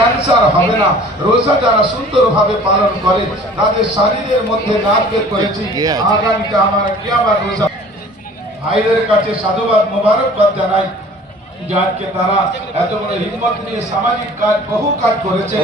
Cancer হবে না। রোজা যারা সুন্দরভাবে পালন করে তাদের শরীরের মধ্যে নাক বের করেছি, আগামীতে আমার কিয়ামত রোজা ভাইদের কাছে সাধুবাদ মোবারকবাদ জানাই যে আজকে তারা এত বড় হিম্মত নিয়ে সামাজিক কাজ বহু কাজ করেছে।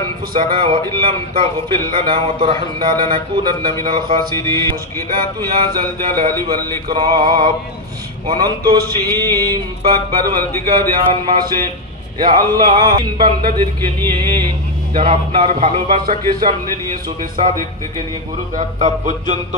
أنفسنا وإن لم تغفر لنا وترحمنا لنكونن من الخاسرين مشكلات يا ذا الجلال والإكرام অনন্ত সীম পাক পরওয়ারদিগার আন মাসে ইয়া আল্লাহ বান্দাদেরকে নিয়ে যারা আপনার ভালোবাসাকে সামনে নিয়ে শুভে সাদিক থেকে নিয়ে গুরু ব্যাপ্তা পর্যন্ত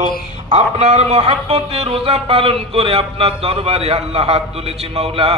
আপনার মহব্বতে রোজা পালন করে আপনার দরবারে আল্লাহ হাত তুলেছি। মাওলা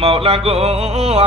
মাওলা গো,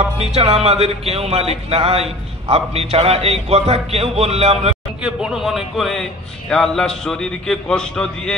আপনি ছাড়া আমাদের কেউ মালিক নাই, আপনি ছাড়া এই কথা কেউ বললে আমরা বড় মনে করে আল্লাহ শরীরকে কষ্ট দিয়ে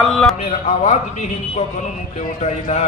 আল্লাহ আওয়াজ বিহীন কখনো মুখে ওঠাই না।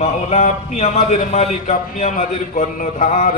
মাওলা আপনি আমাদের মালিক, আপনি আমাদের কর্ণধার,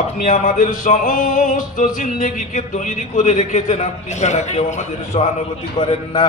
আপনি আমাদের সমস্ত জিন্দেগিকে তৈরি করে রেখেছেন, আপনি ছাড়া কেউ আমাদের সহানুভূতি করেন না।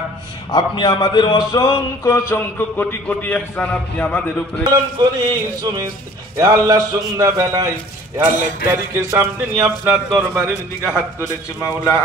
আপনি আমাদের অসংখ্য অসংখ্য কোটি কোটি ইহসান আপনি আমাদের উপরে করে আল্লাহ সন্ধ্যা বেলায় আল্লাহ তারিখে সামনে নিয়ে আপনার দরবারের দিকে হাত তুলেছি। মাওলা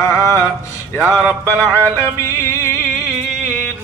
ইয়া রাব্বাল আলামিন,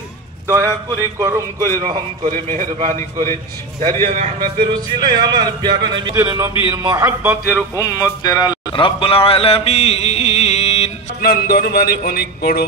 দয়া করে করম করে রহম করে মেহেরবানি করে জারিয়া রহমতের উসিলায় আমার প্যারা নবীর নবীর মহব্বতের উম্মতের রব্বুল আলামিন আপনার দরবারে অনেক বড়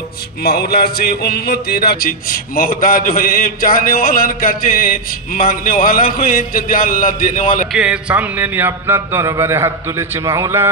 মাওলা সেই উম্মতিরা মুহতাজ হয়ে চাহনেওয়ালার কাছে মাগনেওয়ালা হয়ে যদি আল্লাহ দেনেওয়ালাকে সামনে নিয়ে আপনার দরবারে হাত তুলেছে। মাওলা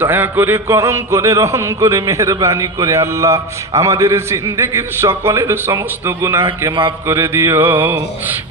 দয়া করে করম করে রহম করে মেহেরবানি করে আল্লাহ আমাদের জিন্দেগীর সকলের সমস্ত গুনাহকে মাফ করে দিও।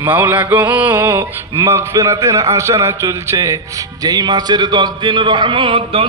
মাওলা গো, মাগফিরাতের আশারা চলছে, যেই মাসের 10 দিন রহমত 10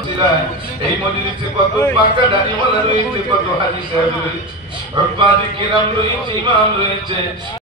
এই মজলিসে কত পাকা দাড়িওয়ালা রয়েছে, কত হাজি সাহেব রয়েছে, রব্বানি কিরাম রয়েছে, ইমাম রয়েছে।